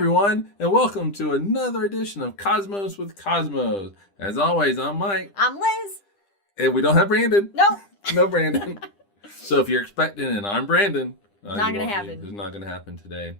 everyone, and welcome to another edition of Cosmos with Cosmos. As always, I'm Mike. I'm Liz. And we don't have Brandon. Nope. No Brandon. So if you're expecting and I'm Brandon, not going to happen. It's not going to happen today.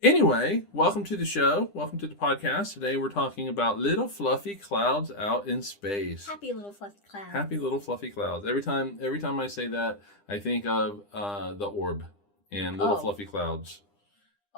Anyway, welcome to the show. Welcome to the podcast. Today we're talking about little fluffy clouds out in space. Happy little fluffy clouds. Happy little fluffy clouds. Every time I say that, I think of the orb and little fluffy clouds.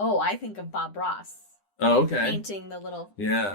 Oh, I think of Bob Ross. Oh, okay. Painting the little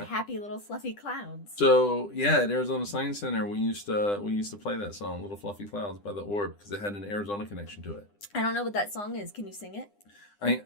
happy little fluffy clouds. So yeah, at Arizona Science Center, we used to play that song, "Little Fluffy Clouds" by the Orb, because it had an Arizona connection to it. I don't know what that song is. Can you sing it? I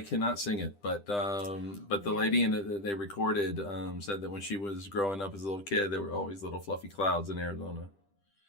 cannot sing it, but the lady in it that they recorded said that when she was growing up as a little kid, there were always little fluffy clouds in Arizona.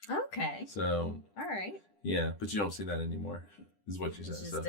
Okay. So. All right. Yeah, but you don't see that anymore, is what she said. Just so.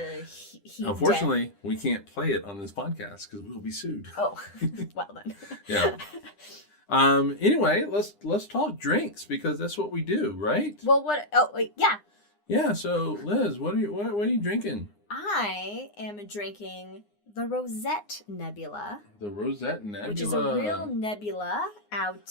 Heat Unfortunately, we can't play it on this podcast because we'll be sued. Oh, well then. Yeah. Anyway, let's talk drinks because that's what we do, right? Well, what? Oh, wait, yeah. Yeah. So, Liz, what are you drinking? I am drinking the Rosette Nebula. The Rosette Nebula, which is a real nebula out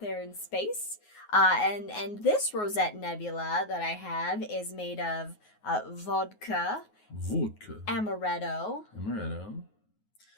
there in space. And this Rosette Nebula that I have is made of vodka, amaretto,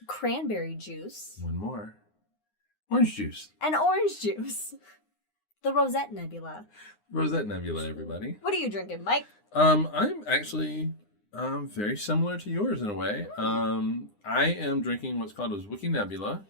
cranberry juice, one more, orange juice, and orange juice. The Rosette Nebula. Rosette Nebula, everybody. What are you drinking, Mike? I'm actually very similar to yours in a way. I am drinking what's called a Zwicky Nebula,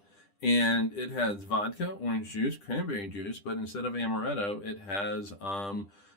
and it has vodka, orange juice, cranberry juice, but instead of amaretto, it has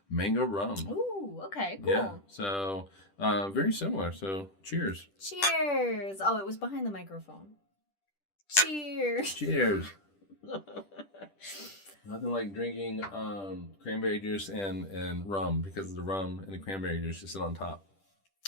mango rum. Ooh, okay, cool. Yeah, so very similar. So cheers. Cheers. Oh, it was behind the microphone. Cheers. Cheers. Nothing like drinking cranberry juice and rum, because the rum and the cranberry juice just sit on top.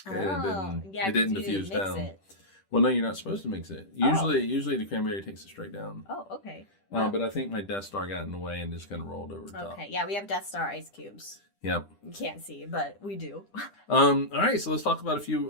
It didn't diffuse down. Well, no, you're not supposed to mix it. Usually the cranberry takes it straight down. Oh, okay. But I think my Death Star got in the way and just kind of rolled over the top. Okay, yeah, we have Death Star ice cubes. Yep. You can't see, but we do. All right, so let's talk about a few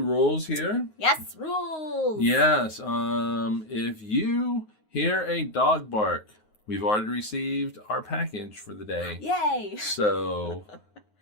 rules here. Yes, rules. Yes. If you hear a dog bark, we've already received our package for the day. Yay! So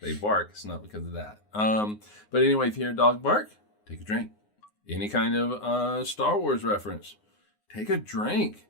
they bark. It's not because of that. But anyway, if you hear a dog bark, take a drink. Any kind of Star Wars reference, take a drink.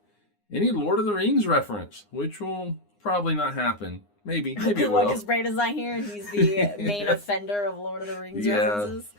Any Lord of the Rings reference, which will probably not happen. Maybe it will. Because Brandon's not here, he's the main offender of Lord of the Rings references.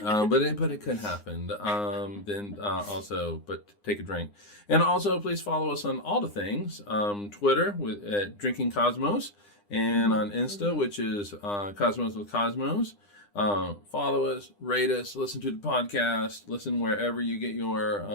But it could happen. But take a drink. And also, please follow us on all the things. Twitter at Drinking Cosmos, and on Insta, which is Cosmos with Cosmos. Follow us, rate us, listen to the podcast, listen wherever you get your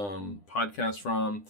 podcast from.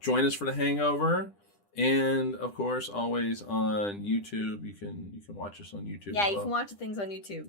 Join us for the hangover. And of course, always on YouTube. You can watch us on YouTube. Yeah, you can watch the things on YouTube.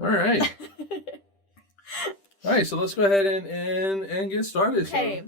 All right. All right, so let's go ahead and get started. Okay. So.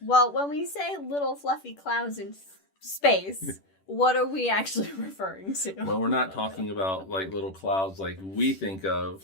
Well, when we say little fluffy clouds in space, what are we actually referring to? Well, we're not talking about like little clouds like we think of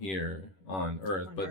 here on Earth, but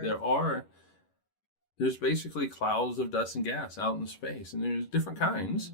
there's basically clouds of dust and gas out in space, and there's different kinds.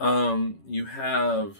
You have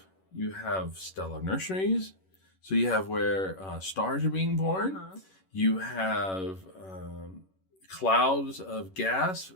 stellar nurseries, so you have where stars are being born. Uh-huh. You have clouds of gas,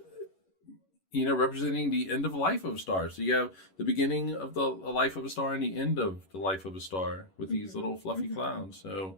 representing the end of life of stars. So you have the beginning of the life of a star and the end of the life of a star with these little fluffy clouds. So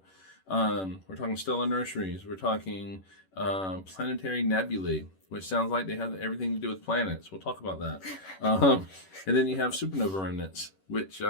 we're talking stellar nurseries. We're talking Planetary Nebulae, which sounds like they have everything to do with planets. We'll talk about that. And then you have supernova remnants, which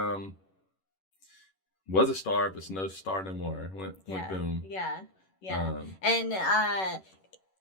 was a star, but it's no star no more. Went boom. Yeah. And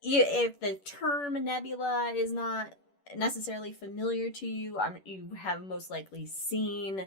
if the term nebula is not necessarily familiar to you, you have most likely seen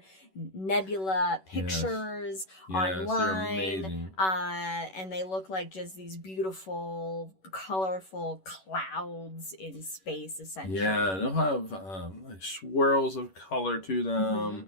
nebula pictures online, and they look like just these beautiful, colorful clouds in space, essentially. Yeah, they'll have like swirls of color to them.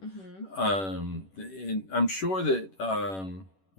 And I'm sure that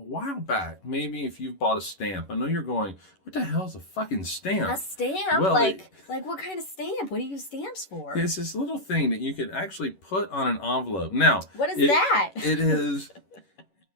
while back, maybe if you've bought a stamp, I know you're going, what the hell is a fucking stamp? A stamp? Well, like what kind of stamp? What do you use stamps for? It's this little thing that you can actually put on an envelope. Now, what is that?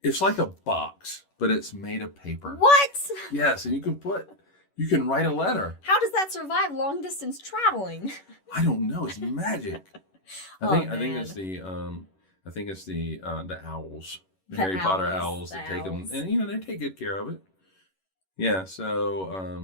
It's like a box, but it's made of paper. What? Yes, and you can write a letter. How does that survive long distance traveling? I don't know. It's magic. I think it's the owls. The Harry Potter owls that take them, and they take good care of it. Yeah. So,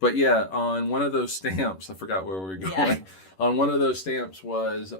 but yeah, on one of those stamps, I forgot where we were going. Yeah. On one of those stamps was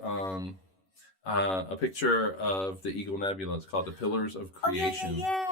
a picture of the Eagle Nebula. It's called the Pillars of Creation. Yeah.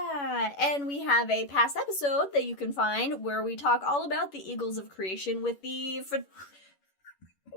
And we have a past episode that you can find where we talk all about the Eagles of Creation with the.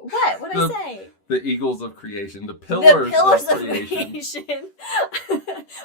What? What did I say? The Eagles of Creation. The Pillars of Creation.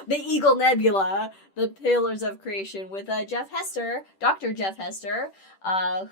The Eagle Nebula. The Pillars of Creation with Jeff Hester, Dr. Jeff Hester,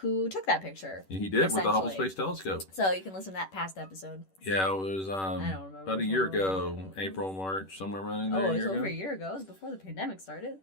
who took that picture. He did with the Hubble Space Telescope. So you can listen to that past episode. Yeah, it was about a year ago, April, March, somewhere around there. Oh, it was over a year ago. It was before the pandemic started.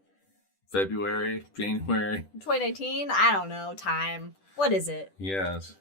February, January. 2019? I don't know. Time. What is it? Yes.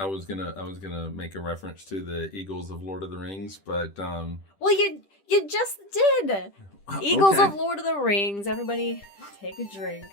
I was gonna make a reference to the Eagles of Lord of the Rings, but well, you just did. Eagles of Lord of the Rings. Everybody, take a drink.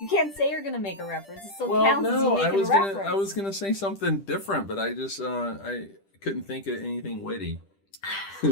You can't say you're gonna make a reference. It still counts as you make a reference. I was gonna say something different, but I just I couldn't think of anything witty.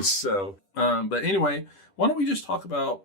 So, but anyway, why don't we just talk about?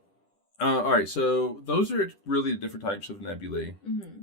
All right, so those are really the different types of nebulae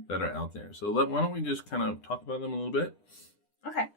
that are out there. So why don't we just kind of talk about them a little bit? Okay.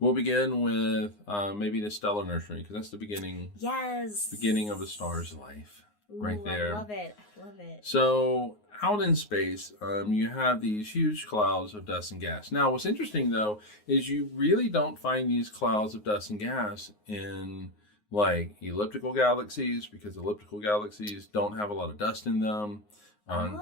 We'll begin with maybe the stellar nursery, because that's the beginning. Yes. Beginning of a star's life. Ooh, right there. I love it. Love it. So out in space, you have these huge clouds of dust and gas. Now, what's interesting though is you really don't find these clouds of dust and gas in like elliptical galaxies, because elliptical galaxies don't have a lot of dust in them.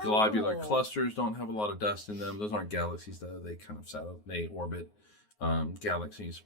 Globular clusters don't have a lot of dust in them. Those aren't galaxies though. They kind of they orbit galaxies.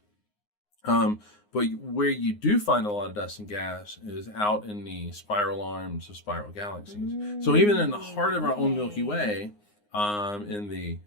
But where you do find a lot of dust and gas is out in the spiral arms of spiral galaxies. So even in the heart of our own Milky Way, in the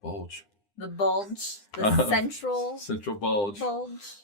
bulge. The bulge, the central bulge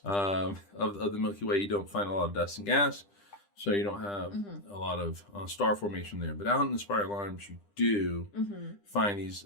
of the Milky Way, you don't find a lot of dust and gas. So you don't have a lot of star formation there. But out in the spiral arms, you do find these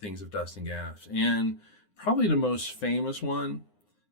things of dust and gas. And probably the most famous one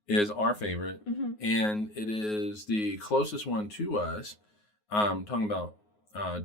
is our favorite. And it is the closest one to us. Talking about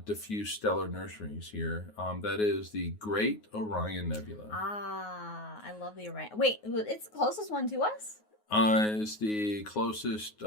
diffuse stellar nurseries here. That is the Great Orion Nebula. I love the Orion. Wait, it's the closest one to us? It's the closest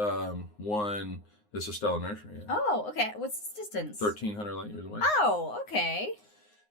one. This is stellar nursery. Yeah. Oh, okay. What's its distance? 1,300 light years away. Oh, okay.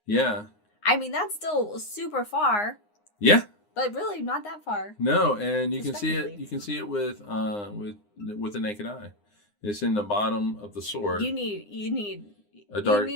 Yeah. I mean, that's still super far. Yeah. But really, not that far. No, and you can see it. You can see it with the naked eye. It's in the bottom of the sword. You need a dark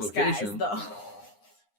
location, skies, though.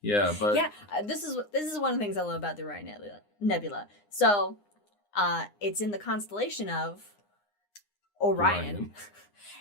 Yeah, but this is one of the things I love about the Orion Nebula. So, it's in the constellation of Orion.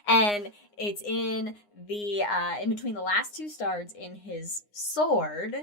And it's in the in between the last two stars in his sword,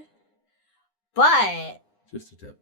but just a tip.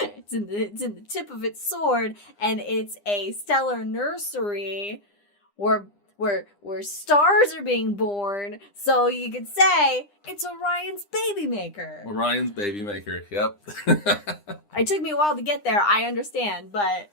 it's in the tip of its sword, and it's a stellar nursery where stars are being born. So you could say it's Orion's baby maker. Orion's baby maker. Yep. It took me a while to get there. I understand, but.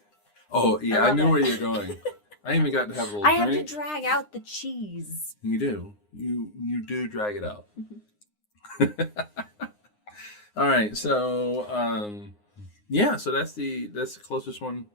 Oh yeah, I knew where you're going. I even got to have a little. I have to drag out the cheese. You do. You do drag it out. All right, so so that's the closest one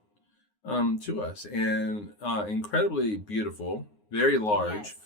to us, and incredibly beautiful, very large.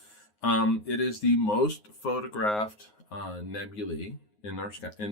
Yes. It is the most photographed nebulae in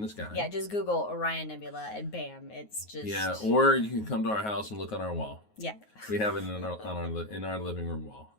the sky. Yeah, just Google Orion Nebula and bam, it's just. Yeah, or you can come to our house and look on our wall. Yeah. We have it in our living room wall,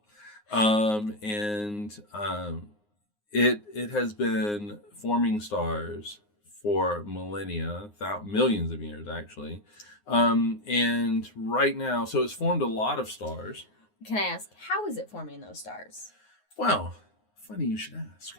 it has been forming stars for millennia, millions of years actually, and right now, so it's formed a lot of stars. Can I ask, how is it forming those stars? Well, funny you should ask.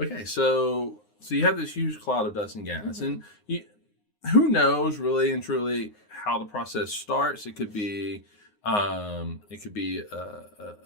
Okay, so you have this huge cloud of dust and gas, and who knows really and truly how the process starts? It could be a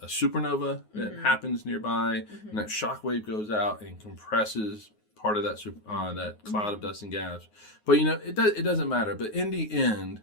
supernova that happens nearby, and that shock wave goes out and compresses part of that that cloud of dust and gas. But it doesn't matter. But in the end,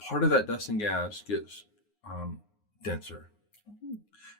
part of that dust and gas gets denser.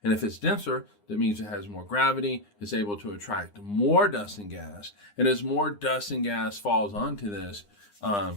And if it's denser, that means it has more gravity, it's able to attract more dust and gas. And as more dust and gas falls onto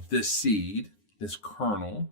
this seed, this kernel,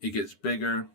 it gets bigger,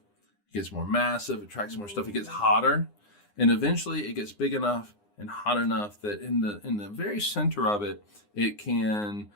it gets more massive, attracts more stuff, it gets hotter. And eventually it gets big enough and hot enough that in the very center of it, it can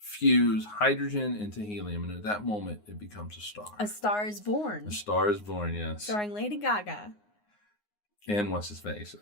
fuse hydrogen into helium, and at that moment it becomes a star. A Star is Born. A Star is Born, yes. Starring Lady Gaga. And what's his face?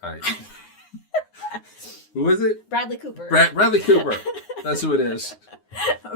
Who is it? Bradley Cooper. Bradley Cooper. That's who it is.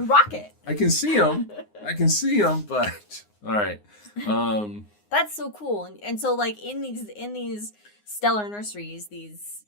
Rocket. I can see him, but all right. That's so cool. And so like in these stellar nurseries, these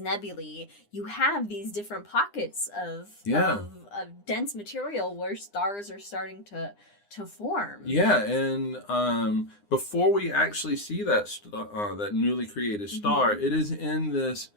nebulae, you have these different pockets of dense material where stars are starting to form. Yeah, and before we actually see that that newly created star, it is in this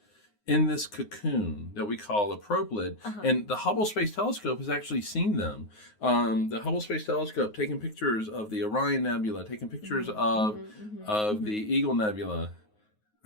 cocoon that we call a propelid, and the Hubble Space Telescope has actually seen them. The Hubble Space Telescope taking pictures of the Orion Nebula, taking pictures of the Eagle Nebula.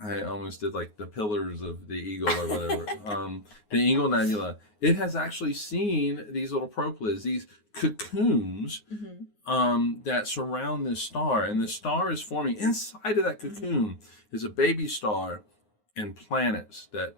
I almost did like the pillars of the eagle or whatever. The Eagle Nebula. It has actually seen these little propelids, these cocoons that surround this star. And the star is forming. Inside of that cocoon is a baby star and planets that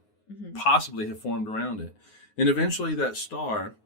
possibly have formed around it. And eventually that star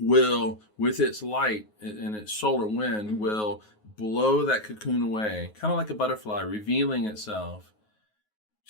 will, with its light and its solar wind, will blow that cocoon away, kind of like a butterfly, revealing itself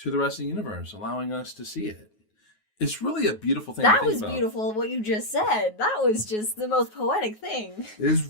to the rest of the universe, allowing us to see it. It's really a beautiful thing to think about. That was beautiful, what you just said. That was just the most poetic thing. It is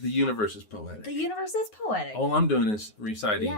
the universe is poetic. The universe is poetic. All I'm doing is reciting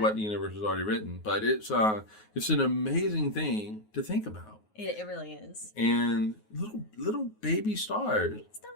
what the universe has already written, but it's an amazing thing to think about. It really is. And little baby stars. Baby stars.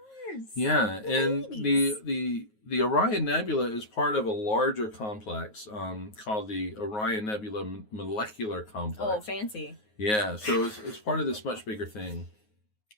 Yeah, and the Orion Nebula is part of a larger complex called the Orion Nebula Molecular Complex. Oh, fancy. Yeah, so it's part of this much bigger thing.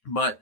But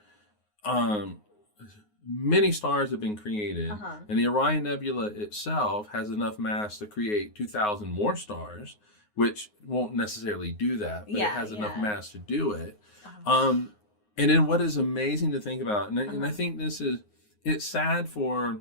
many stars have been created, and the Orion Nebula itself has enough mass to create 2,000 more stars, which won't necessarily do that, but it has enough mass to do it. And then what is amazing to think about, and I think it's sad for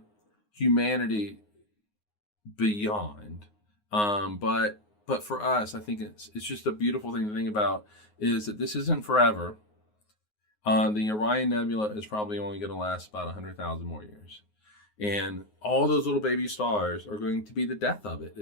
humanity beyond, but for us, I think it's just a beautiful thing to think about, is that this isn't forever. The Orion Nebula is probably only going to last about 100,000 more years. And all those little baby stars are going to be the death of it.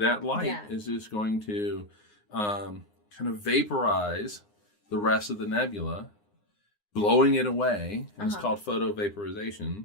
That light is just going to kind of vaporize the rest of the nebula, blowing it away. And it's called photovaporization.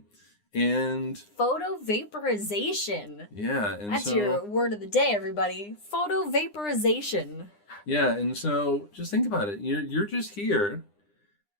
And photovaporization. Yeah, and that's your word of the day, everybody. Photovaporization. Yeah, and so just think about it. You're just here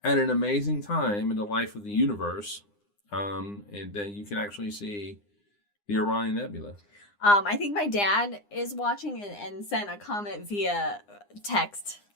at an amazing time in the life of the universe, and then you can actually see the Orion Nebula. I think my dad is watching and sent a comment via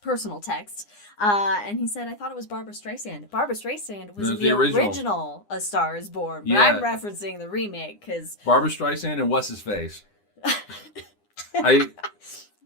personal text, and he said, I thought it was Barbra Streisand. Barbra Streisand was the original A Star is Born, but I'm referencing the remake because Barbra Streisand and what's his face?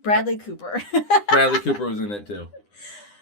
Bradley Cooper. Bradley Cooper was in it too.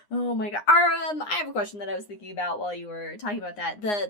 Oh my god. I have a question that I was thinking about while you were talking about that. The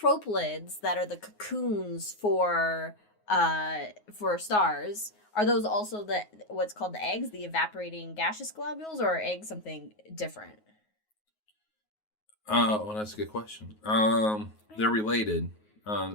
propelids that are the cocoons for stars, are those also what's called the eggs, the evaporating gaseous globules, or are eggs something different? Well, that's a good question. They're related.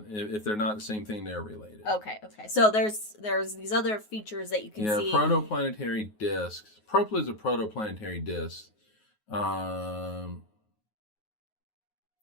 If they're not the same thing, they're related. Okay. So there's these other features that you can see. Yeah, protoplanetary disks. Propelids are protoplanetary disks.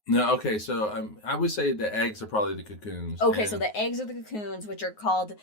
No, okay, so I would say the eggs are probably the cocoons. Okay, so the eggs are the cocoons, which are called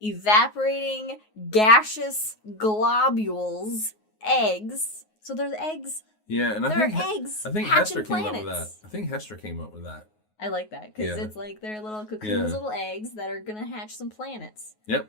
evaporating gaseous globules eggs. So they're the eggs. Yeah, and They're eggs. I think hatching Hester came up planets. with that. I think Hester came up with that. I like that because it's like they're little cocoons, little eggs that are gonna hatch some planets. Yep.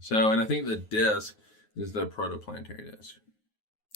So, and I think the disc is the protoplanetary disc.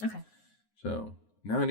Okay. So now I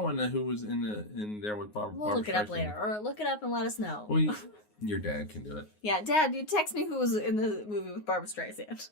want to know who was in there with Barbara. We'll look it up later, or look it up and let us know. Well, your dad can do it. Yeah, Dad, you text me who was in the movie with Barbara Streisand.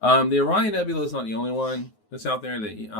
The Orion Nebula is not the only one that's out there. That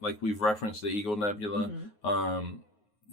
like we've referenced the Eagle Nebula. Mm-hmm.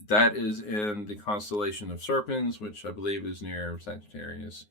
That is in the constellation of Serpens, which I believe is near Sagittarius.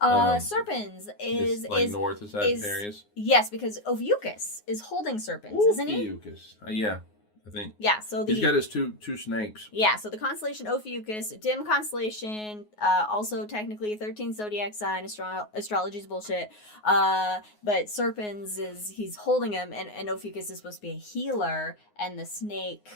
Serpens is north of Sagittarius. Yes, because Ophiuchus is holding Serpens, isn't he? Ophiuchus, yeah, I think. Yeah, so he's got his two snakes. Yeah, so the constellation Ophiuchus, dim constellation, also technically a 13th zodiac sign. Astrology's bullshit. But Serpens he's holding him, and Ophiuchus is supposed to be a healer, and the snake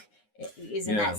is in that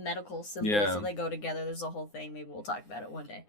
medical symbol, so they go together. There's a whole thing. Maybe we'll talk about it one day.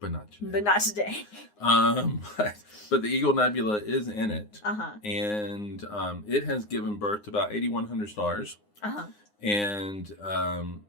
But not today. But not today. But the Eagle Nebula is in it. Uh-huh. And it has given birth to about 8,100 stars. Uh-huh. And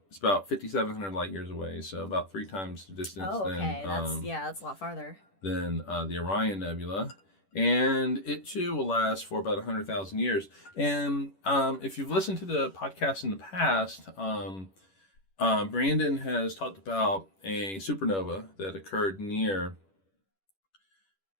it's about 5,700 light years away, so about 3 times the distance that's a lot farther than the Orion Nebula. And it too will last for about 100,000 years. And if you've listened to the podcast in the past, Brandon has talked about a supernova that occurred near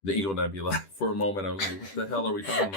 the Eagle Nebula. For a moment, I was like, what the hell are we talking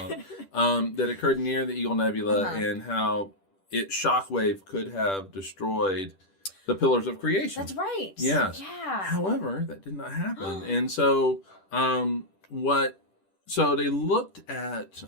about? That occurred near the Eagle Nebula, and how its shockwave could have destroyed the pillars of creation. That's right. Yes. Yeah. However, that did not happen. And so, so they looked at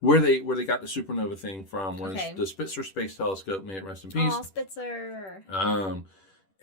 where they got the supernova thing from was the Spitzer Space Telescope. May it rest in peace. Oh, Spitzer.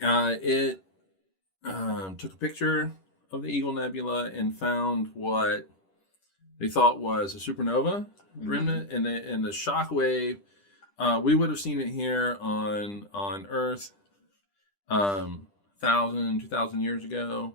It took a picture of the Eagle Nebula and found what they thought was a supernova remnant, and the shock wave. We would have seen it here on Earth 1,000, 2,000 years ago,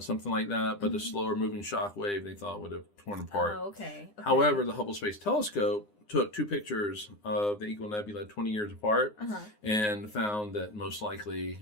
something like that. But the slower moving shock wave they thought would have torn apart. Oh, okay. However, the Hubble Space Telescope took 2 pictures of the Eagle Nebula 20 years apart and found that most likely,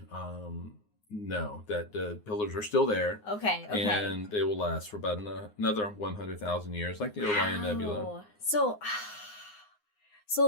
no, that the pillars are still there. Okay. And they will last for about another 100,000 years, like the Orion Nebula. So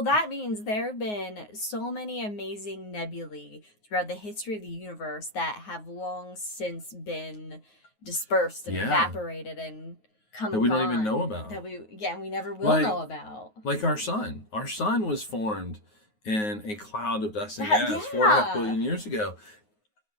that means there have been so many amazing nebulae throughout the history of the universe that have long since been dispersed and evaporated and come that we don't even know about. We never will know about. Like our sun. Our sun was formed in a cloud of dust and gas 4.5 billion years ago.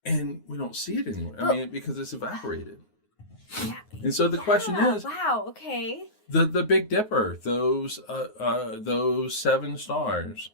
And we don't see it anymore. Because it's evaporated. Yeah. And so the question is... Wow, okay. The Big Dipper, those 7 stars,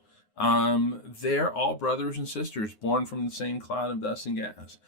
they're all brothers and sisters born from the same cloud of dust and gas.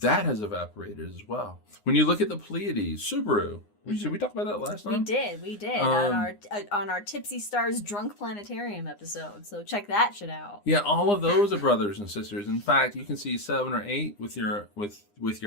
That has evaporated as well. When you look at the Pleiades, Subaru, did we talk about that last time? We did on our Tipsy Stars Drunk Planetarium episode. So check that shit out. Yeah, all of those are brothers and sisters. In fact, you can see 7 or 8 with your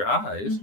eyes,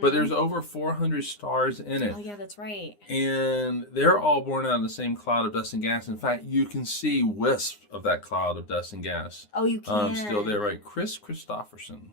but there's over 400 stars in it. Oh yeah, that's right. And they're all born out of the same cloud of dust and gas. In fact, you can see wisps of that cloud of dust and gas. Oh, you can. Still there, right? Chris Christopherson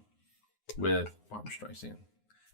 with Barbara Streisand.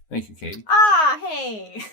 Thank you, Katie. Ah, hey.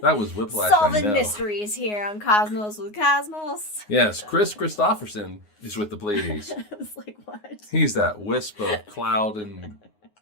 That was Whiplash. Solving mysteries here on Cosmos with Cosmos. Yes, Chris Christopherson is with the Pleiades. I was like, what? He's that wisp of cloud and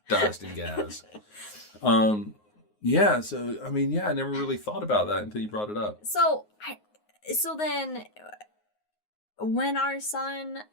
dust and gas. Yeah, so, I never really thought about that until you brought it up. So then, when our sun,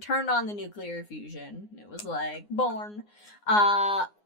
turned on the nuclear fusion, it was, born,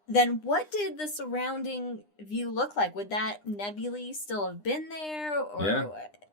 then what did the surrounding view look like? Would that nebulae still have been there?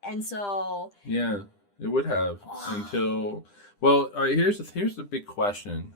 And so... Yeah, it would have until... Well, all right, here's the big question.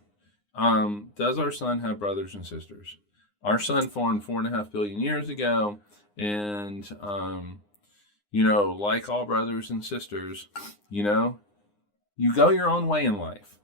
Does our sun have brothers and sisters? Our sun formed 4.5 billion years ago, and, like all brothers and sisters, you go your own way in life.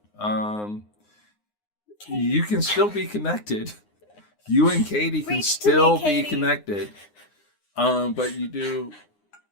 You can still be connected. You and Katie can still be connected. But you do,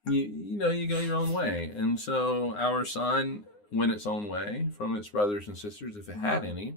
you know, you go your own way. And so our sun went its own way from its brothers and sisters, if it had any.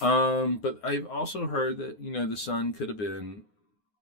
But I've also heard that, you know, the sun could have been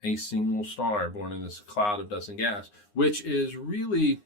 a single star born in this cloud of dust and gas, which is really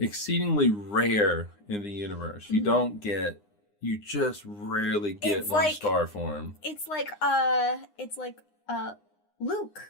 exceedingly rare in the universe. You just rarely get one star form. It's like Luke,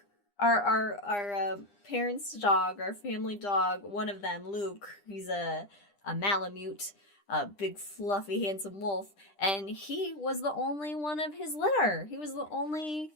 our parents' dog, our family dog. One of them, Luke. He's a Malamute, a big, fluffy, handsome wolf, and he was the only one of his litter. He was an only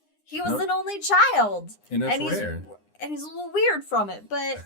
child, and that's rare. He's a little weird from it, but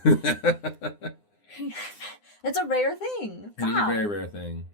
it's a rare thing. It is a very rare thing.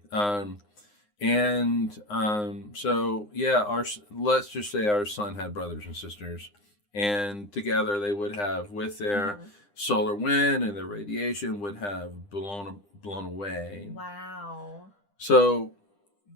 So yeah, let's just say our sun had brothers and sisters, and together they would have, with their solar wind and their radiation, would have blown away. Wow. So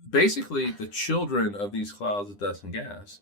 basically, the children of these clouds of dust and gas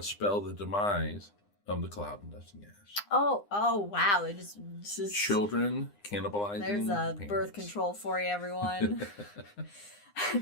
spell the demise of the cloud of dust and gas. Oh wow! It just children cannibalizing. There's a parents. Birth control for you, everyone.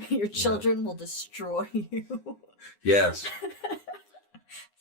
Your children will destroy you. Yes.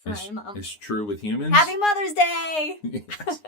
It's true with humans. Happy Mother's Day! Yes.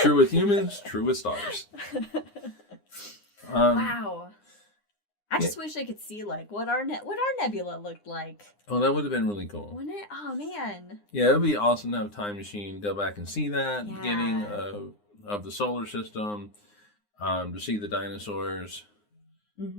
True with humans, true with stars. Wow. I just wish I could see like what our nebula looked like. Oh, that would have been really cool. Wouldn't it? Oh man. Yeah, it would be awesome to have a time machine, go back and see that beginning of the solar system, to see the dinosaurs,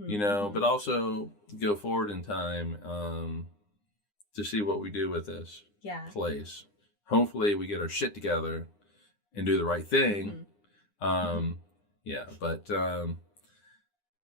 you know, but also go forward in time to see what we do with this place. Hopefully we get our shit together and do the right thing.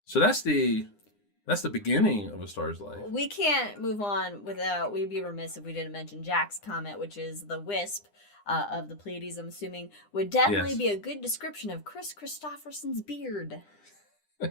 So that's the beginning of a star's life. We can't move on without, we'd be remiss if we didn't mention Jack's comet, which is the wisp of the Pleiades, I'm assuming, would definitely be a good description of Chris Christopherson's beard. We're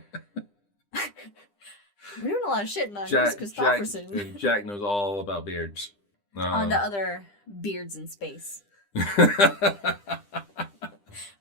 doing a lot of shit on Chris Christopherson. Jack knows all about beards. On to other beards in space.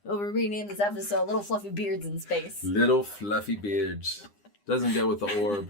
Well, we're renaming this episode Little Fluffy Beards in Space. Little Fluffy Beards. Doesn't go with the orb.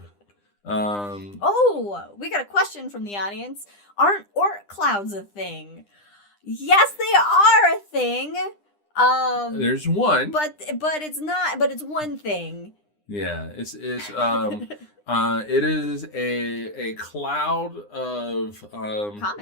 We got a question from the audience. Aren't orc clouds a thing? Yes, they are a thing. There's one. But it's not, but it's one thing. Yeah, it is a cloud of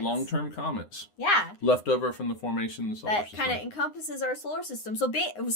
long-term comets. Yeah. Left over from the formation of the solar system. That kind of encompasses our solar system. So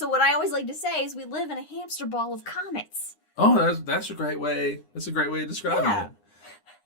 what I always like to say is we live in a hamster ball of comets. Oh, that's a great way. That's a great way of describing it.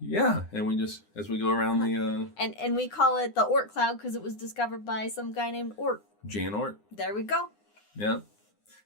Yeah, and we just, as we go around the and we call it the Oort cloud because it was discovered by some guy named Oort. Jan Oort. There we go. Yeah,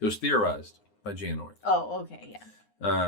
it was theorized by Jan Oort. Oh, okay, yeah.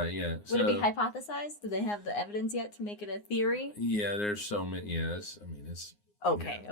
Yeah. Would it be hypothesized? Do they have the evidence yet to make it a theory? Yeah, there's so many. Yes, it's. Okay.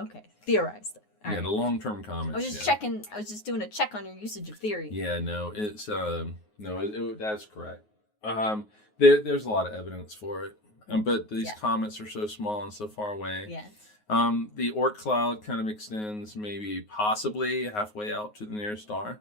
Theorized. All right. The long-term comments. I was just checking. I was just doing a check on your usage of theory. Yeah, no, it's that's correct. There's a lot of evidence for it, but these comets are so small and so far away. Yeah. The Oort cloud kind of extends maybe possibly halfway out to the nearest star,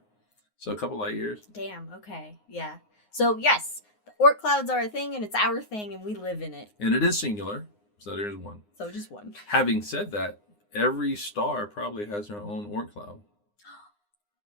so a couple light years. Damn. Okay. Yeah. So yes, the Oort clouds are a thing, and it's our thing, and we live in it. And it is singular, so there's one. So just one. Having said that, every star probably has their own Oort cloud.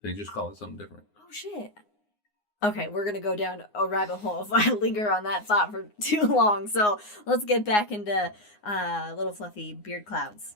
They just call it something different. Oh shit. Okay, we're gonna go down a rabbit hole if I linger on that thought for too long. So let's get back into little fluffy beard clouds.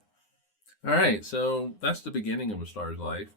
All right, so that's the beginning of a star's life.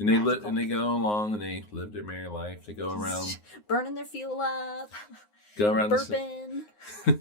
And they go along and they live their merry life. They go around burning their fuel up. Go around burping.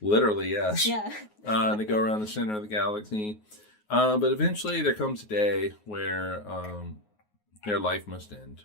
Literally, yes. Yeah. They go around the center of the galaxy. But eventually there comes a day where their life must end.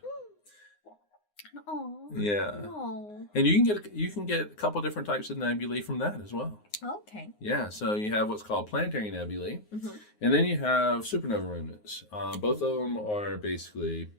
Oh. Yeah. Oh. And you can get a couple different types of nebulae from that as well. Okay. Yeah, so you have what's called Planetary Nebulae, and then you have supernova remnants. Both of them are basically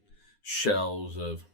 shells of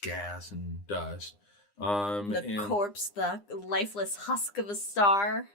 gas and dust. The corpse, the lifeless husk of a star.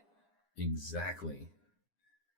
Exactly.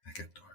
That got dark.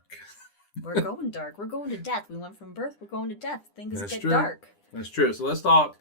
We're going dark. We're going to death. We went from birth. We're going to death. Things That's get true. dark. That's true. So let's talk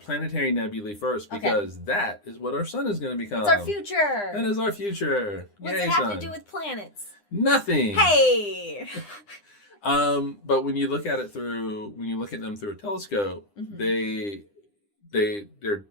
planetary nebulae first, because that is what our sun is going to become. It's our future. That is our future. What does it have to do with planets? Nothing. Hey. But when you look at them through a telescope, they're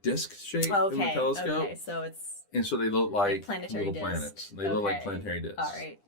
disc shaped in the telescope. Okay, so it's so they look like planetary little discs. planets. They look like planetary discs. All right.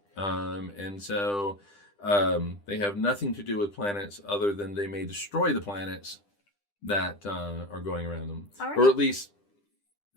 And so they have nothing to do with planets other than they may destroy the planets that are going around them, or at least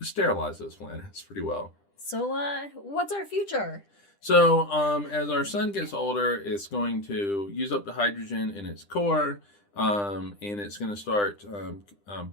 sterilize those planets pretty well. So, what's our future? So, as our sun gets older, it's going to use up the hydrogen in its core, and it's going to start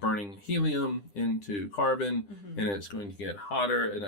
burning helium into carbon, and it's going to get hotter, and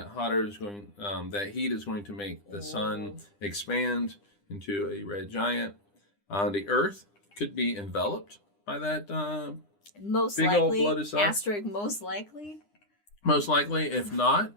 that heat is going to make the sun expand into a red giant. The Earth could be enveloped by that most big likely, old blooded sun. asterisk most likely. Most likely, if not,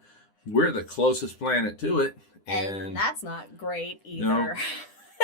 we're the closest planet to it. And that's not great either.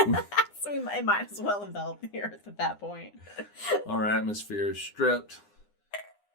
No. So we might as well envelop the Earth at that point. Our atmosphere is stripped.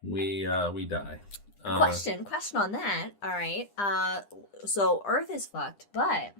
We die. Question on that. All right. So Earth is fucked, but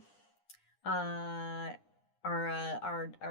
our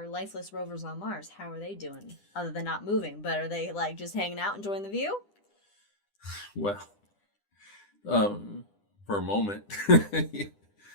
lifeless rovers on Mars, how are they doing? Other than not moving, but are they like just hanging out, enjoying the view? Well, for a moment.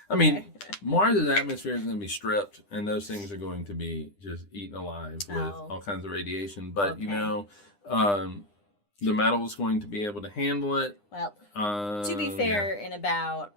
I mean, Mars' atmosphere is going to be stripped, and those things are going to be just eaten alive with all kinds of radiation. But, the metal is going to be able to handle it. Well, to be fair, in about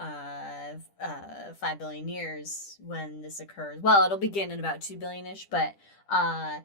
5 billion years when this occurs, well, it'll begin in about 2 billion-ish, but, I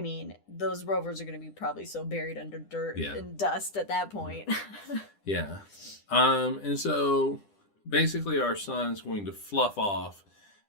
mean, those rovers are going to be probably so buried under dirt and dust at that point. Yeah. And so basically our sun is going to fluff off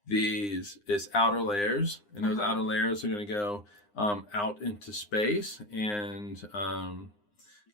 its outer layers, and those outer layers are going to go out into space and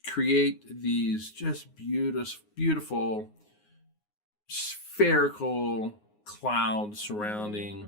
create these just beautiful spherical clouds surrounding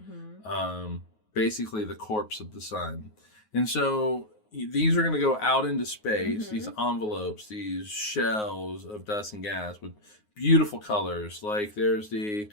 basically the corpse of the sun. And so these are going to go out into space, these envelopes, these shells of dust and gas with beautiful colors. Like there's the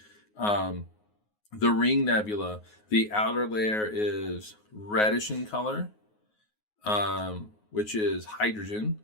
Ring Nebula. The outer layer is reddish in color, which is hydrogen,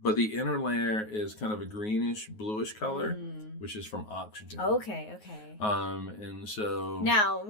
but the inner layer is kind of a greenish bluish color, which is from oxygen. Okay. And so now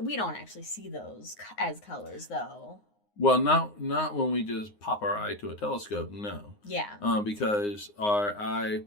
we don't actually see those as colors, though. Well, not when we just pop our eye to a telescope, no. Yeah. Because our eye,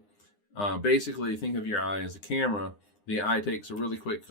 basically think of your eye as a camera. The eye takes a really quick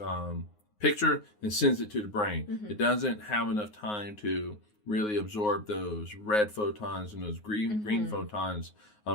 picture and sends it to the brain. It doesn't have enough time to really absorb those red photons and those green photons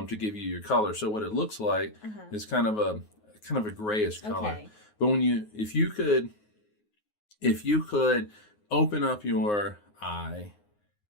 to give you your color. So what it looks like is kind of a grayish color. Okay. But if you could open up your eye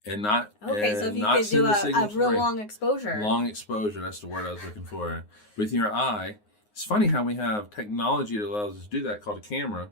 and not so if you could do a real long exposure. Long exposure, that's the word I was looking for. With your eye, it's funny how we have technology that allows us to do that, called a camera.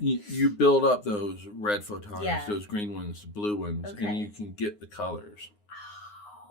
you build up those red photons, those green ones, the blue ones, and you can get the colors.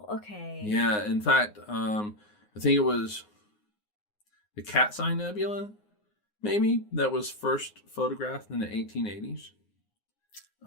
Oh, okay. Yeah, in fact, I think it was the Sign Nebula, maybe, that was first photographed in the 1880s.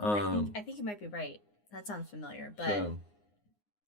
I think you might be right. That sounds familiar, but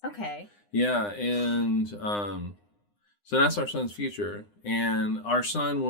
okay. Yeah, and so that's our sun's future, and our sun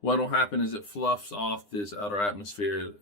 what'll happen is it fluffs off this outer atmosphere.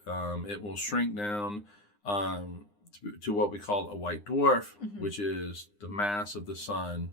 It will shrink down to what we call a white dwarf, which is the mass of the sun,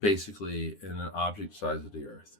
basically in an object the size of the Earth.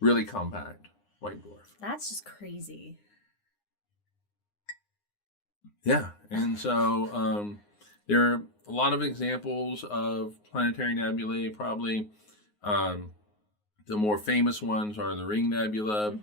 Really compact white dwarf. That's just crazy. Yeah, and so there are a lot of examples of planetary nebulae. Probably the more famous ones are the Ring Nebula,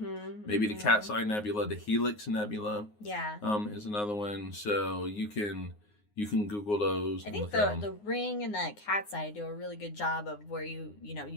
maybe the Sign Nebula, the Helix Nebula. Yeah, is another one. So you can You can Google those. I think the ring and the cat's eye do a really good job of where you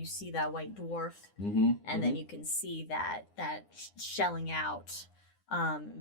see that white dwarf, and then you can see that shelling out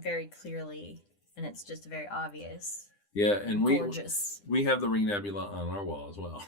very clearly, and it's just very obvious. Yeah, and gorgeous. we have the Ring Nebula on our wall as well.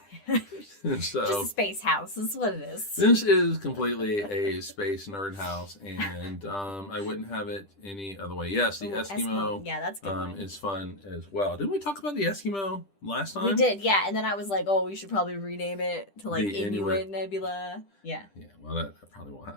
So, just a space house is what it is. This is completely a space nerd house, and I wouldn't have it any other way. Yes, the Eskimo. Yeah, that's good. Is fun as well. Didn't we talk about the Eskimo last time? We did, yeah. And then I was like, oh, we should probably rename it to like Inuit Nebula. Yeah. Yeah. Well, that probably won't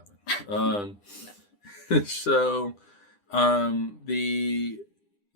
happen. So,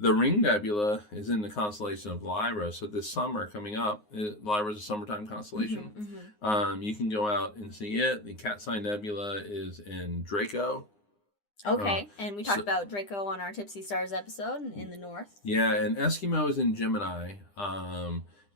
the Ring Nebula is in the constellation of Lyra. So this summer coming up, Lyra is a summertime constellation. You can go out and see it. The Sign Nebula is in Draco. Okay, and we talked about Draco on our Tipsy Stars episode in the north. Yeah, and Eskimo is in Gemini,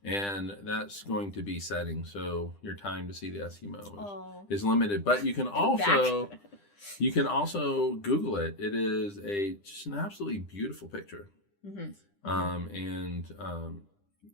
and that's going to be setting. So your time to see the Eskimo is limited. But you can also... You can also Google it. It is just an absolutely beautiful picture.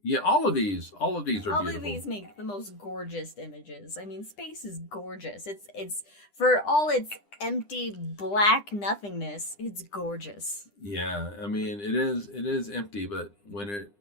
Yeah, all of these are beautiful. All of these make the most gorgeous images. I mean, space is gorgeous. It's for all its empty black nothingness, it's gorgeous. Yeah, I mean, it is empty, but when it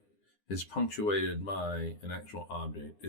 is punctuated by an actual object,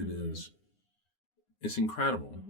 it's incredible.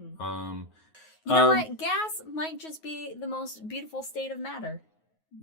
You know what? Gas might just be the most beautiful state of matter.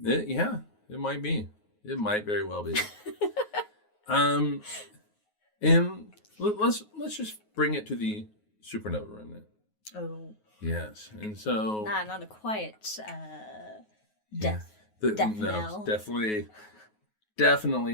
Yeah, it might be. It might very well be. And let's just bring it to the supernova remnant. Oh. Yes, and so not a quiet death. No, definitely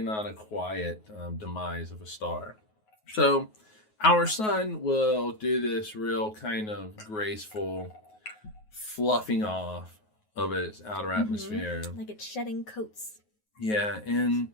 not a quiet demise of a star. So. Our sun will do this real kind of graceful fluffing off of its outer atmosphere. Like it's shedding coats. Yeah, and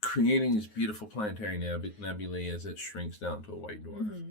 creating these beautiful planetary nebulae as it shrinks down to a white dwarf.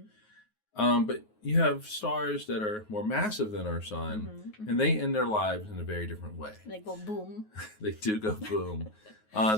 But you have stars that are more massive than our sun, and they end their lives in a very different way. They go boom. They do go boom.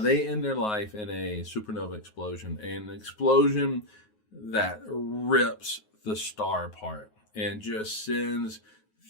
They end their life in a supernova explosion, an explosion that rips the star apart and just sends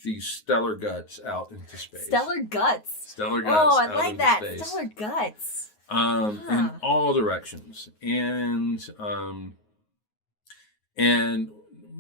these stellar guts out into space. Stellar guts. Stellar guts. Oh, I like that. Space. Stellar guts. In all directions, and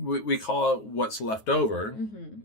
we call it what's left over.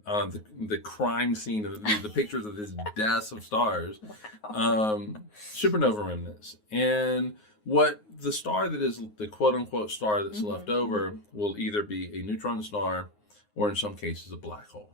The crime scene of the pictures of this deaths of stars, supernova remnants, and what the star that is the quote-unquote star that's left over will either be a neutron star or in some cases a black hole.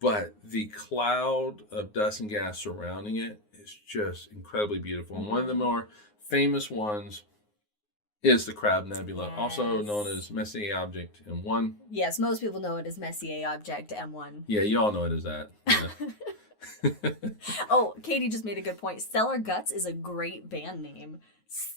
But the cloud of dust and gas surrounding it is just incredibly beautiful. And one of the more famous ones is the Crab Nebula, also known as Messier Object M1. Yes, most people know it as Messier Object M1. Yeah, you all know it as that. Yeah. Oh, Katie just made a good point. Stellar Guts is a great band name.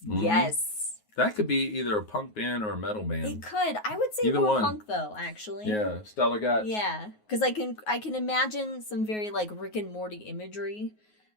Yes. That could be either a punk band or a metal band. It could. I would say either more one. Punk though, actually. Yeah, Stellar Guts. Yeah, because I can imagine some very like Rick and Morty imagery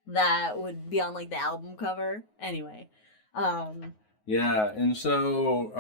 that would be on like the album cover. Anyway. Yeah, and so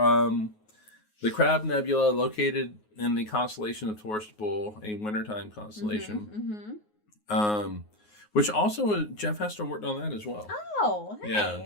the Crab Nebula, located in the constellation of Taurus Bull, a wintertime constellation. Which also Jeff Hester worked on that as well. Oh, hey. Yeah.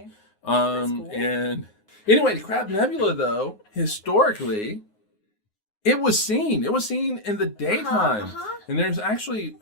That's cool. And anyway, the Crab Nebula, though, historically, it was seen. It was seen in the daytime. And there's actually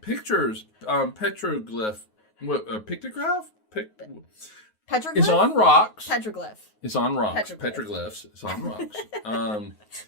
pictures, petroglyph, pictograph? Petroglyph? It's on rocks. Petroglyph. It's on rocks. Petroglyphs. It's on rocks.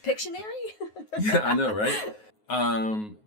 Pictionary? Yeah, I know, right?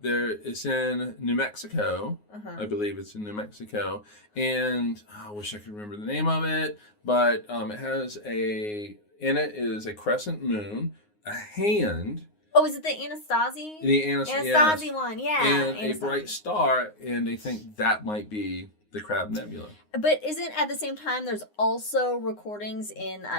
It's in New Mexico. I believe it's in New Mexico, and I wish I could remember the name of it. But it has in it is a crescent moon, a hand. Oh, is it the Anasazi? The Anasazi one, yeah. And a bright star, and they think that might be the Crab Nebula. But isn't at the same time there's also recordings in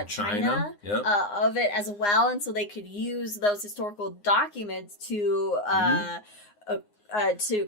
China of it as well, and so they could use those historical documents to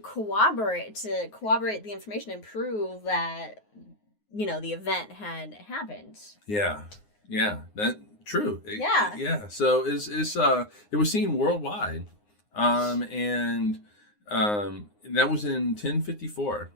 corroborate the information and prove that the event had happened. Yeah, that true. Yeah. Yeah. So it was seen worldwide, and that was in 1054.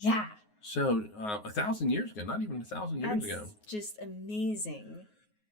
Yeah. So 1,000 years ago, not even 1,000 years ago. Just amazing.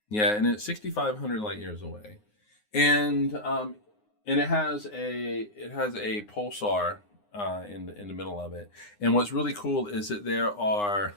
Yeah, and it's 6,500 light years away, and it has a pulsar in the middle of it. And what's really cool is that there are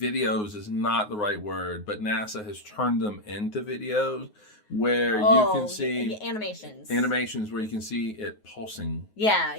videos is not the right word, but NASA has turned them into videos where you can see animations where you can see it pulsing. Yeah.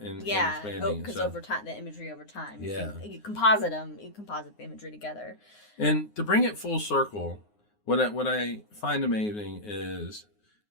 And expanding. Because over time, the imagery over time. Yeah. You composite them. You composite the imagery together. And to bring it full circle, what I find amazing is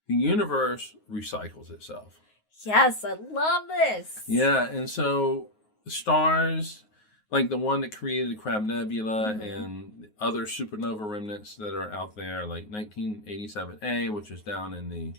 the universe recycles itself. Yes, I love this. Yeah, and so the stars, like the one that created the Crab Nebula and other supernova remnants that are out there, like 1987A, which is down in the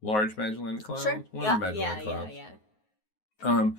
Large Magellanic Cloud. Sure. One of the Magellanic Clouds.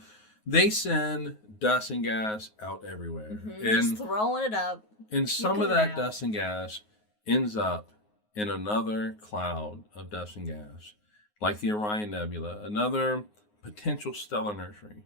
They send dust and gas out everywhere. And just throwing it up. And some of that dust and gas ends up in another cloud of dust and gas, like the Orion Nebula, another potential stellar nursery.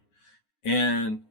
And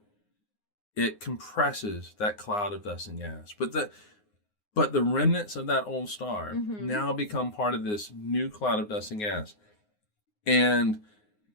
it compresses that cloud of dust and gas. But the remnants of that old star now become part of this new cloud of dust and gas. And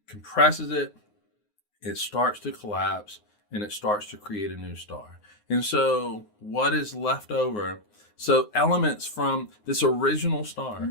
compresses it, it starts to collapse, and it starts to create a new star. And so what is left over, so elements from this original star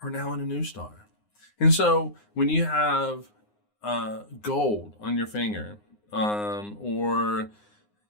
are now in a new star. And so when you have gold on your finger, or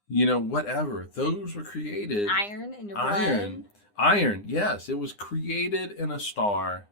whatever, those were created. Iron in your blood. Iron, yes, it was created in a star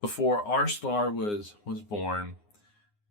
before our star was born.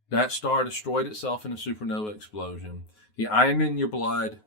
That star destroyed itself in a supernova explosion. The iron in your blood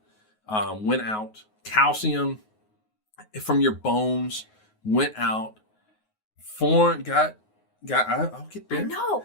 went out. Calcium from your bones went out. I'll get there. No.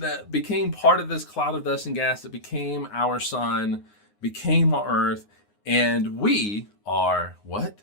That became part of this cloud of dust and gas that became our sun, became our Earth, and we are what?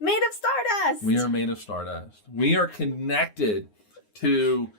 Made of stardust. We are made of stardust. We are connected to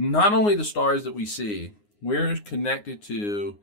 not only the stars that we see, we're connected to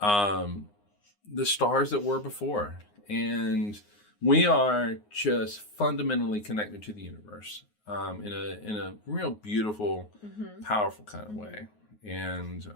the stars that were before. And we are just fundamentally connected to the universe in a real beautiful, powerful kind of way. And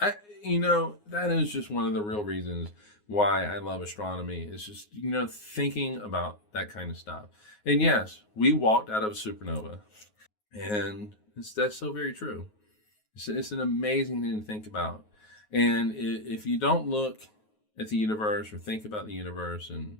that is just one of the real reasons why I love astronomy. Is just thinking about that kind of stuff. And yes, we walked out of a supernova, and that's so very true. It's an amazing thing to think about. And if you don't look at the universe or think about the universe and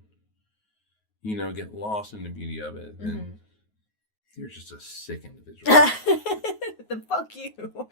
get lost in the beauty of it, then you're just a sick individual. Then fuck you.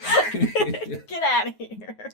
Get out of here.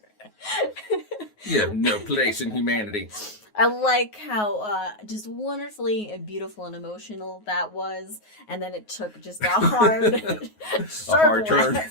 You have no place in humanity. I like how just wonderfully beautiful and emotional that was, and then it took just a hard turn.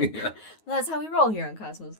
Yeah. That's how we roll here on Cosmos.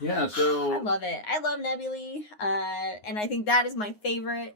Yeah, so I love it. I love nebulae, and I think that is my favorite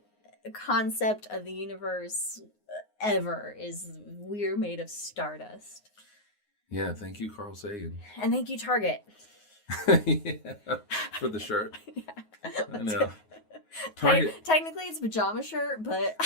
concept of the universe ever. Is we're made of stardust. Yeah, thank you, Carl Sagan, and thank you, Target. Yeah, for the shirt. Yeah, I know. Target. Technically, it's a pajama shirt, but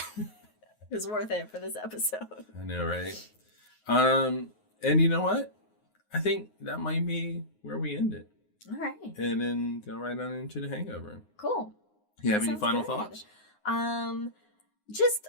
it's worth it for this episode. I know, right? And you know what? I think that might be where we end it. All right. And then go right on into the hangover. Cool. You have any final thoughts? Just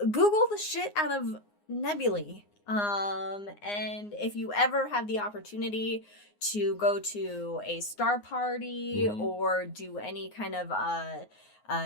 Google the shit out of nebulae. And if you ever have the opportunity to go to a star party or do any kind of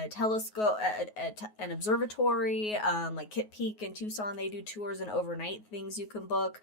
telescope, an observatory, like Kit Peak in Tucson, they do tours and overnight things you can book.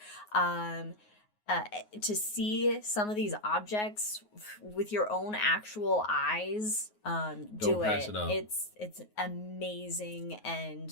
to see some of these objects with your own actual eyes, Don't do pass it. it up. It's amazing and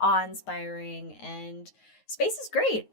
awe-inspiring, and space is great.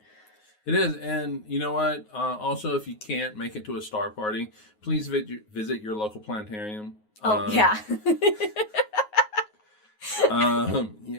It is, and you know what? Also, if you can't make it to a star party, please visit your local planetarium. Oh yeah.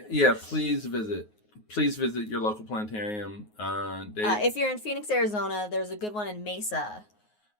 Yeah, please visit. Please visit your local planetarium. If you're in Phoenix, Arizona, there's a good one in Mesa.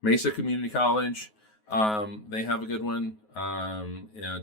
Mesa Community College, they have a good one.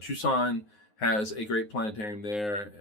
Tucson has a great planetarium there.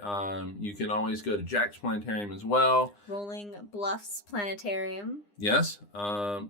You can always go to Jack's Planetarium as well. Rolling Bluffs Planetarium. Yes. Oh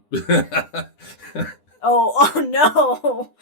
no.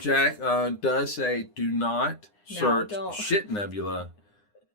Jack does say, do not search shit nebula.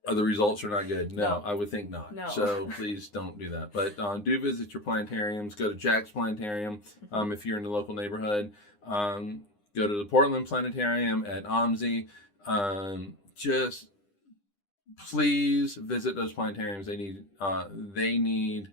The results are not good. No, I would think not. No. So please don't do that. But do visit your planetariums. Go to Jack's Planetarium if you're in the local neighborhood. Go to the Portland Planetarium at OMSI. Just please visit those planetariums. They need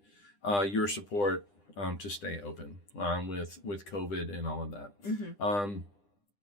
your support to stay open with COVID and all of that. Mm-hmm.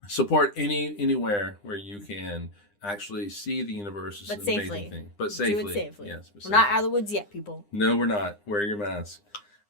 Support anywhere where you can actually see the universe. Is an amazing thing. But safely. Do it safely. Yes. We're not out of the woods yet, people. No, we're not. Wear your mask.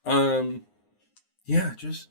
Yeah, just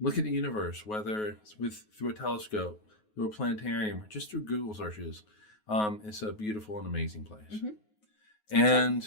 look at the universe, whether it's through a telescope, through a planetarium, or just through Google searches. It's a beautiful and amazing place. Mm-hmm. And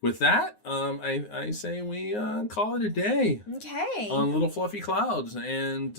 with that, I say we call it a day. Okay. On Little Fluffy Clouds. And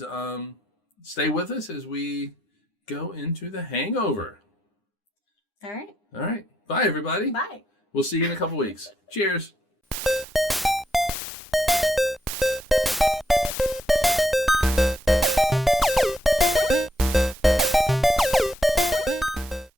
stay with us as we go into the hangover. All right. All right. Bye, everybody. Bye. We'll see you in a couple weeks. Cheers.